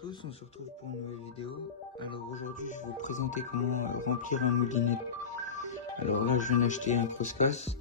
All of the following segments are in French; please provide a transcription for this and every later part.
tous, on se retrouve pour une nouvelle vidéo. Alors aujourd'hui je vais vous présenter comment remplir un moulinet. Alors là je viens d'acheter un Crosscast,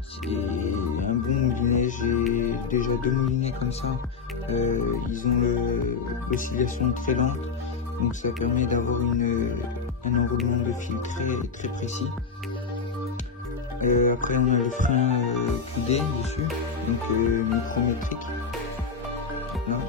c'est un bon moulinet, j'ai déjà deux moulinets comme ça, ils ont l'oscillation très lente, donc ça permet d'avoir un enroulement de fil très précis. Après on a le frein QD dessus, donc micrométrique. Voilà.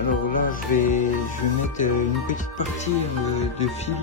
Alors là je vais mettre une petite partie de fil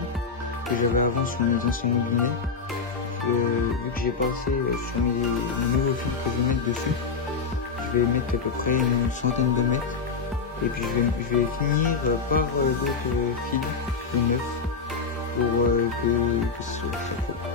que j'avais avant sur mes anciens moulинets. Vu que j'ai pas assez sur mes nouveaux fils que je vais mettre dessus, je vais mettre à peu près une centaine de mètres. Et puis je vais finir par d'autres fils neufs pour que ce soit très propre.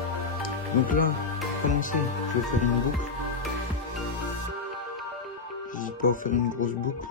Donc là, pour commencer, je vais faire une boucle. J'hésite pas à faire une grosse boucle.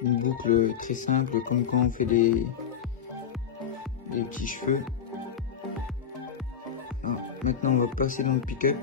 Une boucle très simple, comme quand on fait des petits cheveux. Alors, maintenant on va passer dans le pick-up.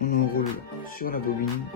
On enroule sur la bobine.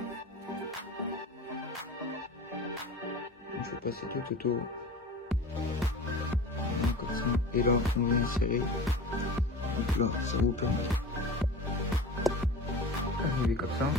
Il faut passer tout autour. Comme ça. Et là on va insérer. Donc là ça vous permet d'arriver comme ça.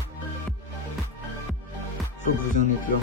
Faut que vous en êtes là.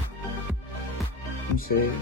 On serre.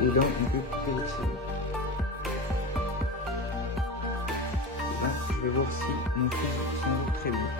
Et là, on peut couper l'excédent. Là, je vais voir si mon fil s'enroule très bien.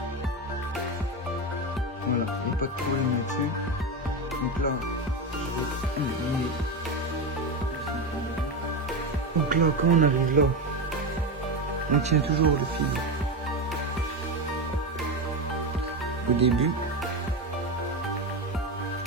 Voilà, il n'y a pas de problème là-dessus. Donc là, je vais enlever. Donc là, quand on arrive là, on tient toujours le fil au début,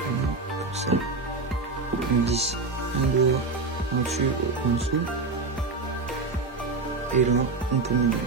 comme ça, on glisse un doigt en dessus ou en dessous, et là on peut mouiller.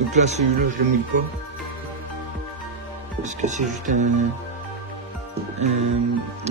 Donc là celui-là je le mouille pas parce que c'est juste un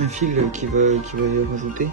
fil qui va y rajouter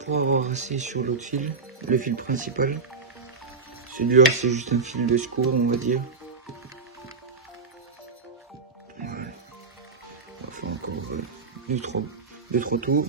pour avoir assez sur l'autre fil, le fil principal. Celui-là c'est juste un fil de secours, on va dire. Voilà. Il faut encore 2-3 tours.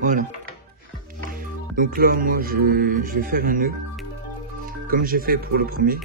Voilà. Donc là, moi, je vais faire un nœud, comme j'ai fait pour le premier.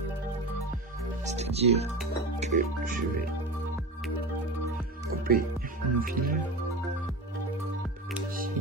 C'est-à-dire que je vais couper mon fil. Ici.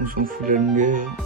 On s'en fout de la longueur.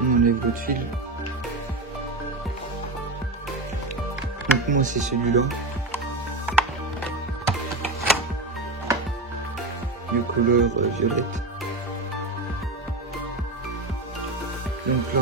On enlève l'autre fil. Donc moi, c'est celui-là. De couleur violette. Donc là,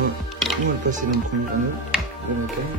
on va le passer dans le premier nœud de la canne.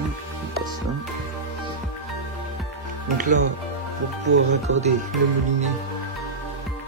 On passe là. Donc là, pour pouvoir raccorder le moulinet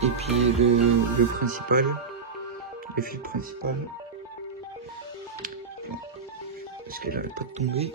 et puis le principal, le fil principal, parce qu'elle n'arrête pas de tomber.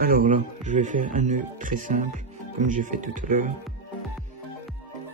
Alors là, je vais faire un nœud très simple, comme j'ai fait tout à l'heure.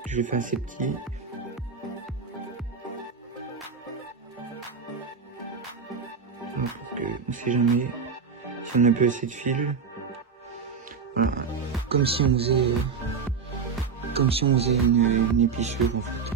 Je vais faire assez petit. Parce que on ne sait jamais si on a pas assez de fil. Voilà. Comme si on faisait une épichure en fait.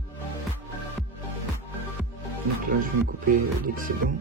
Donc là, je vais couper l'excédent.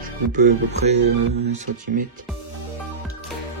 Je coupe à peu près 1 cm,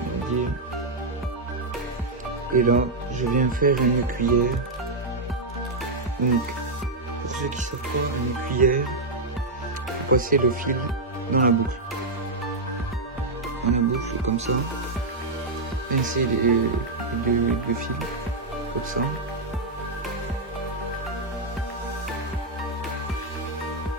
on va dire. Et là, je viens faire une cuillère. Donc, pour ceux qui savent pas, une cuillère, faut passer le fil dans la boucle. Dans la boucle, comme ça. Pincer les deux fils, comme ça.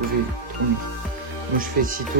trouver trop mieux. Moi je fais 6 tours.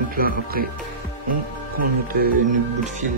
Donc là après on prend notre bout de fil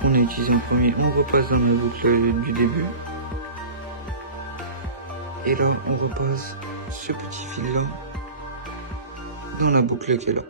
qu'on a utilisé en premier, on repasse dans la boucle du début. Et là, on repasse ce petit fil-là dans la boucle qui est là.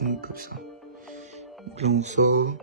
Donc comme ça. Donc là, on sort.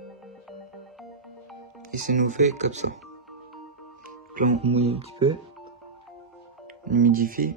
Et ça nous fait comme ça. Donc là, on mouille un petit peu. On humidifie.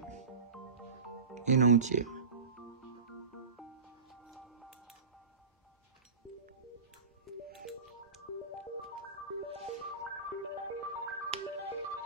Et là, on tire.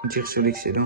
On tire sur l'excédent.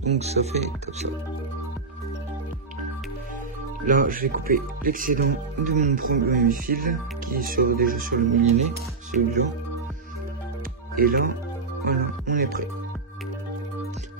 Donc ça fait comme ça. Là, je vais couper l'excédent de mon premier fil qui sera déjà sur le moulinet, celui-là. Et là, voilà, on est prêt.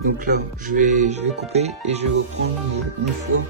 Donc là, je vais couper et je vais reprendre une fois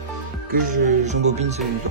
que j'embobine celui-là.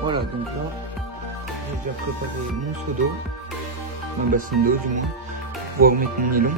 Voilà, donc là, j'ai déjà préparé mon seau d'eau, mon bassin d'eau du moins, pour pouvoir mettre mon nylon.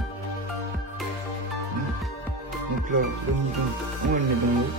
Donc là, le nylon, on va le mettre dans l'eau.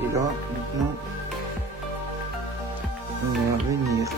Et là, maintenant, on va venir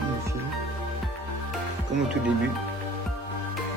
le fil, comme au tout début,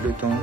le tendre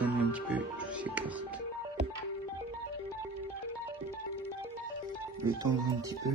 un petit peu, je s'écarte, le tendre un petit peu,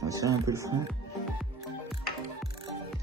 on va serrer un peu le front,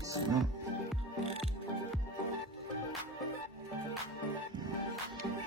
sinon,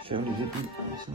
faire le début comme ça.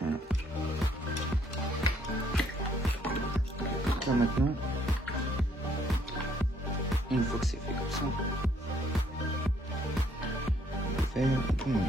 Voilà. Là maintenant, une fois que c'est fait comme ça, on va faire un peu moins.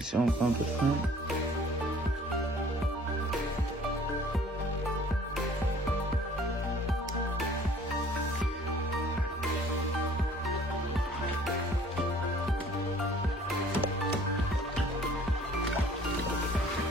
Si on prend un peu de frein.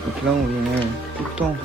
Donc là on vient tout le temps,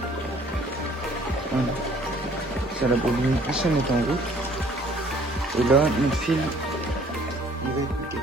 voilà, ça la bobine pour se mettre en route. Et là notre fil il va être nickel.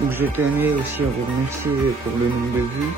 Donc je tenais aussi à vous remercier pour le nombre de vues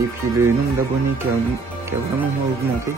et puis le nombre d'abonnés qui a vraiment augmenté.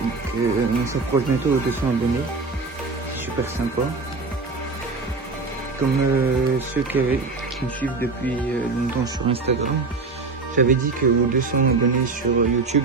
Donc on s'approche bientôt aux 200 abonnés, c'est super sympa. Comme ceux qui me suivent depuis longtemps sur Instagram, j'avais dit que aux 200 abonnés sur YouTube,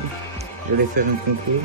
j'allais faire un concours.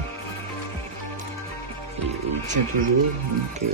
Et il tient toujours, donc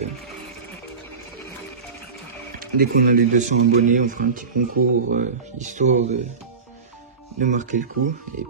dès qu'on a les 200 abonnés, on fera un petit concours histoire de marquer le coup. Et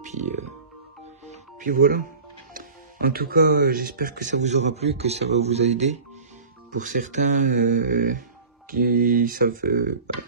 puis voilà. En tout cas, j'espère que ça vous aura plu, que ça va vous aider. Pour certains qui savent,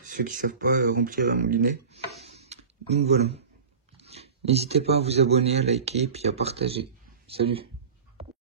ceux qui savent pas remplir un moulinet. Donc voilà. N'hésitez pas à vous abonner, à liker et puis à partager. Salut.